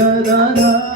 Gadadhara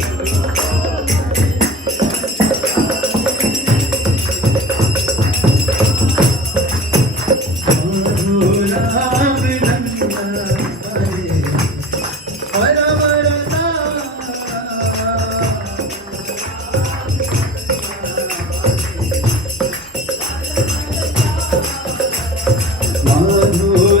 Madhu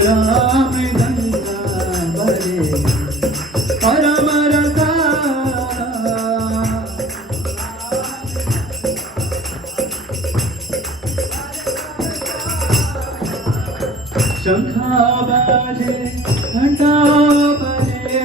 शंखा बाजे घंटा बाजे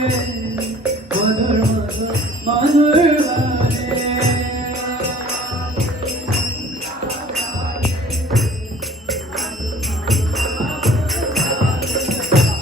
मधुर मधुर मधुर बाजे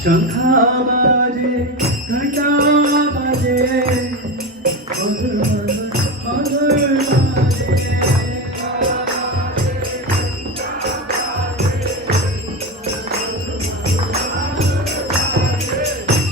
शंखा बाजे घंटा बाजे मधुर मधुर मधुर बाजे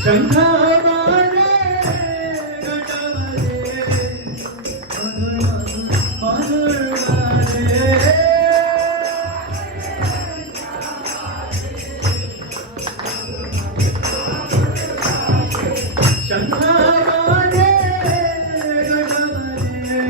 शंखा बाजे घंटा बाजे मधुर मधुर बाजे शंखा बाजे घंटा बाजे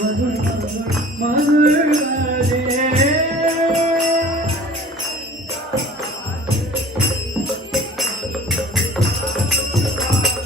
मधुर मधुर मधुर बाजे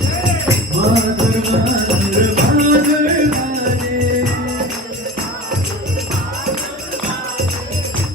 मधुर मधुर मधुर बाजे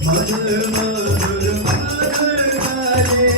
मधुर मधुर मधुर बाजे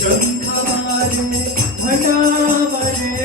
शंख बाजे घंटा बाजे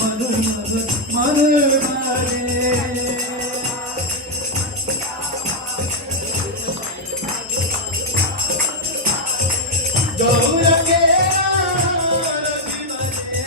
मधुर मधुर मधुर बाजे गौरंगे आरती बाजे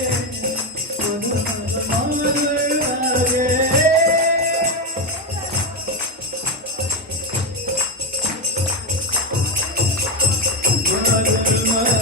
मधुर मधुर मधुर बाजे मधुर मधुर मधुर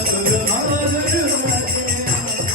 बाजे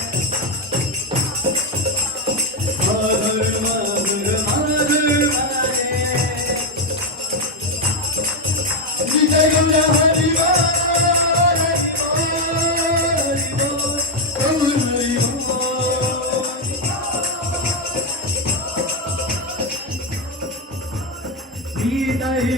मधुर मधुर मधुर बाजे विजय गौरा हरि हरि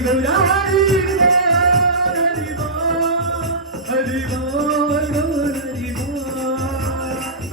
गौरा हरि हरि बोल गौर हरि बोल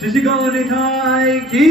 श्री गौर निताई की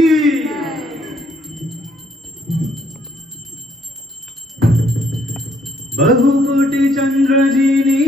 बहुकोटि चंद्रजिनी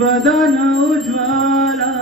बदन उज्ज्वला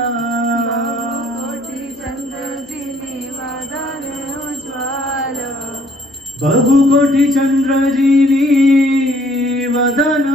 बहुकोटि चंद्रजिनी वदन उज्ज्वला बहुकोटि चंद्रजिनी वदन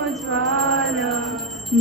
उज्ज्वला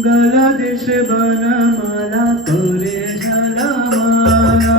गलदेश बनमाला करे झलमाला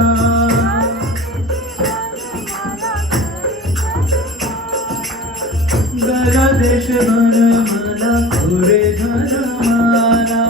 गलदेश बनमाला करे झलमाला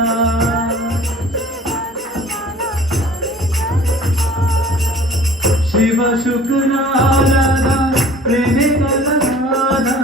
शिव शुक्र राधा प्रेमे कलनादा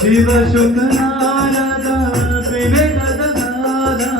शिव शुक्र राधा प्रेमे कलनादा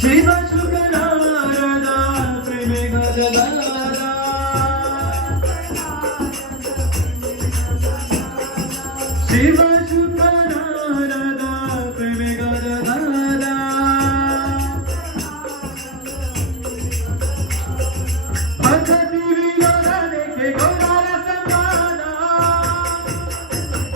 शिव शुक्र राधा प्रेमे कलनादा शिव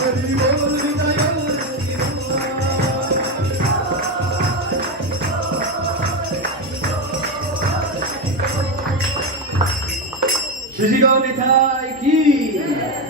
हरि बोल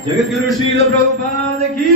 जगद्गुरु श्रील प्रभुपाद की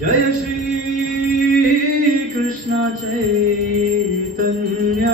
जय श्री कृष्ण चैतन्य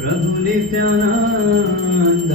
प्रभु नित्यानंद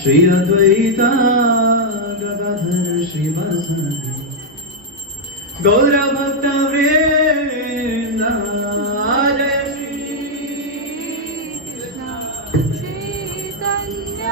श्री अद्वैता गदाधर श्रीवासदि गौर भक्त वृंद जय श्री चैतन्य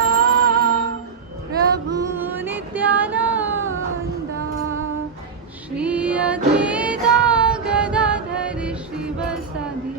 प्रभु नित्यानंद श्री अद्वैता गदाधर श्रीवासदि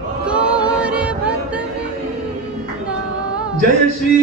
गौर भक्तवृंद जय श्री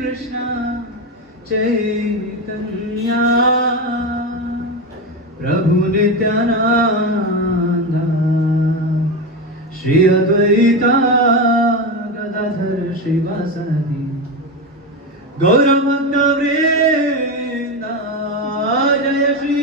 कृष्ण चैतन्य प्रभु नित्यानंद श्री अद्वैता गदाधर श्रीवासदि गौर भक्त वृंद जय श्री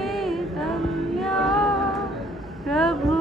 चैतन्य प्रभु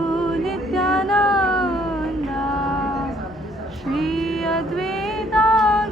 नित्यानंद श्री अद्वैता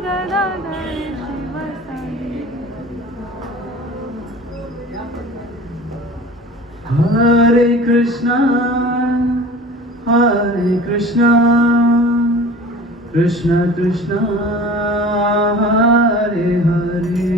गदाधर श्रीवासदि हरे कृष्णा कृष्ण कृष्ण हरे हरे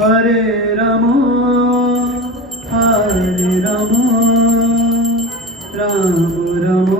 हरे राम राम राम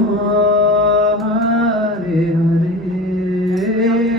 हरे हरे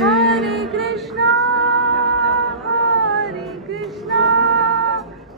हरे कृष्णा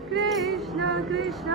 कृष्ण कृष्ण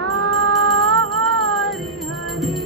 हरे हरे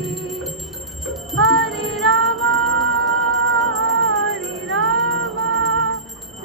हरे राम राम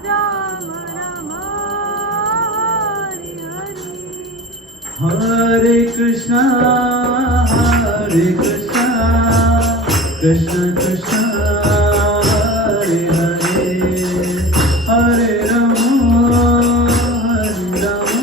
राम हरे हरे हरे कृष्णा कृष्ण कृष्ण हरे हरे हरे राम राम राम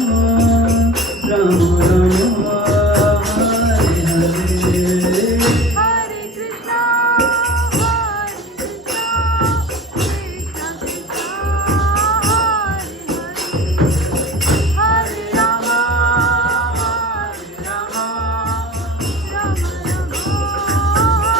हरे हरे हरे कृष्णा कृष्ण कृष्ण हरे हरे हरे राम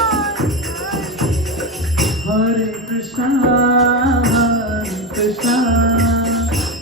राम हरे कृष्णा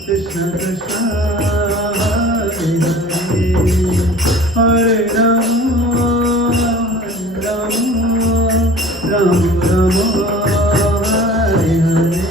कृष्ण कृष्ण हरे हरे हरे राम राम हरे हरे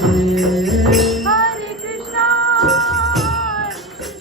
हरे कृष्णा कृष्ण कृष्ण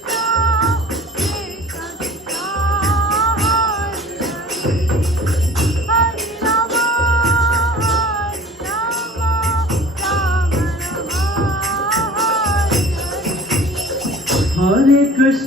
हरे राम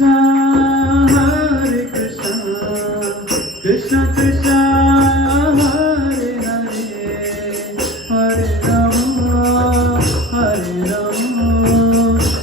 हरे कृष्णा कृष्ण कृष्ण हरे हरे हरे राम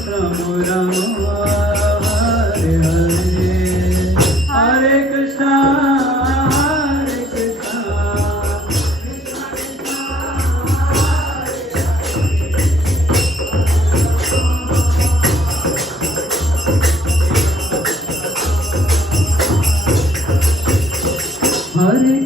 राम राम हरे हरे हरे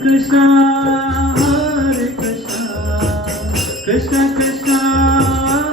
कृष्णा हरे Krishna Krishna Krishna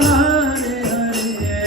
Hare Hare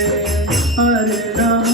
Hare Ram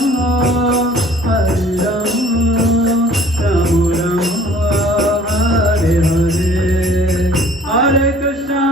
Ram Ram Hare Hare Hare Krishna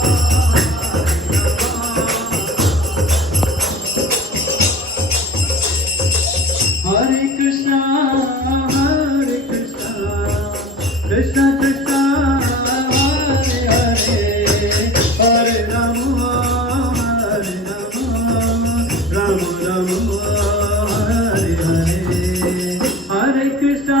Krishna,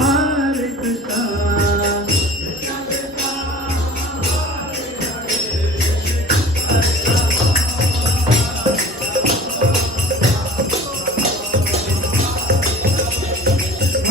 Hare Krishna,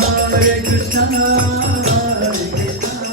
Hare Krishna, Hare Krishna,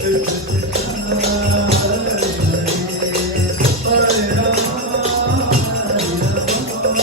Krishna Krishna, Hare Hare, Hare Rama, Hare Rama,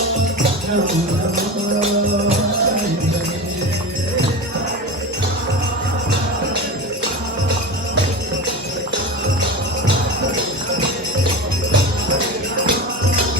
Hare Krishna, Hare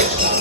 Krishna,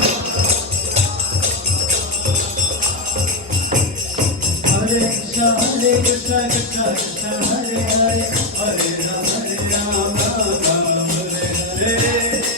Krishna Krishna, Hare Hare, Hare Rama, Rama Hare Hare.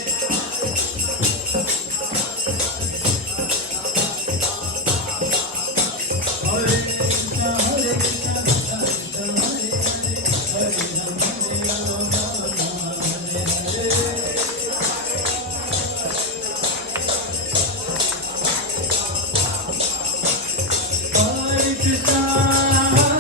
Hare Krishna,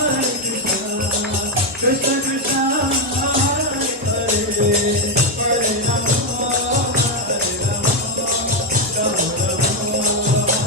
Hare Krishna, Krishna Krishna, Hare Hare, Hare Rama, Hare Hare. Hare Krishna, Hare Krishna, Krishna Krishna, Hare Hare, Hare Rama, Hare Rama, Rama Rama,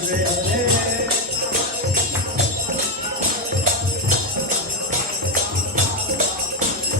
Hare Hare.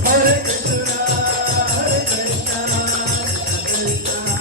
Hare Krishna, Hare Krishna, Krishna Krishna,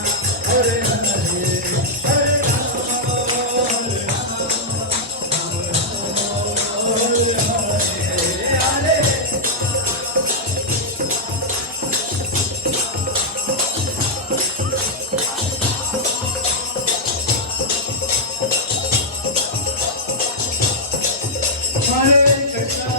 Hare Krishna,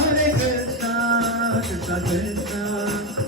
Hare Krishna, Krishna Krishna, Hare Hare, Hare Rama, Hare Krishna, Hare Krishna, Krishna Krishna,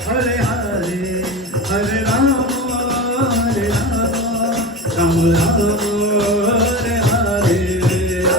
Hare Hare, Hare Rama, Hare Rama, Rama Rama, Hare Hare, Hare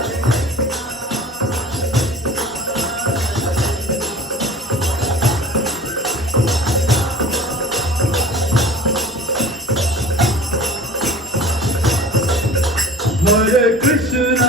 Hare Krishna, Hare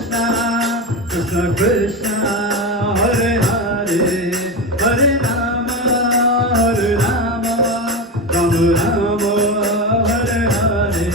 Krishna, Krishna Krishna, Hare Hare, Hare Rama, Hare Rama, Rama Rama, Hare Hare.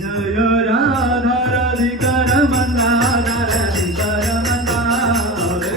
Jaya Radha Radhika Ramana Radhika Ramana Hare.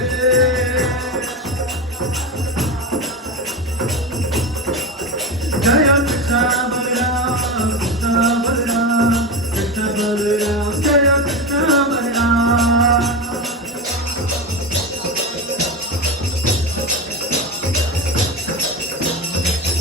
Jaya Krishna Balaram, Krishna Balaram, Krishna Balaram, Jaya Krishna Balaram.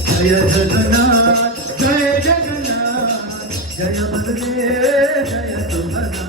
Jaya Jagannath, Jaya Jagannath, Jaya Baladev, Jaya Subhadra.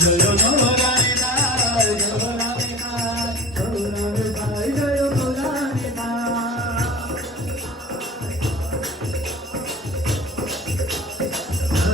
Jaya Bharani Bhai, Jaya Bharani Bhai, Bharani Bhai, Jaya Bharani Bhai.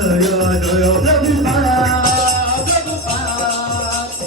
Jaya Jaya Prabhupada, Prabhupada,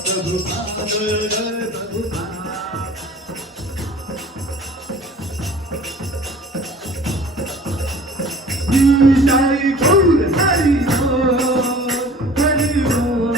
Prabhupada, Jaya Prabhupada. Nitai गौर हरि बोल हरि बोल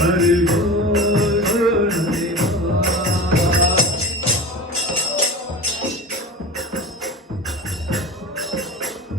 हरि बोल हरि बोल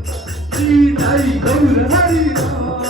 निताई गौर हरि बोल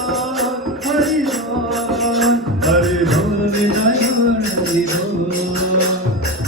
हरि बोल हरि बोल निताई गौर हरि बोल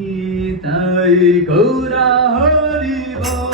निताई गौरा हरि बोल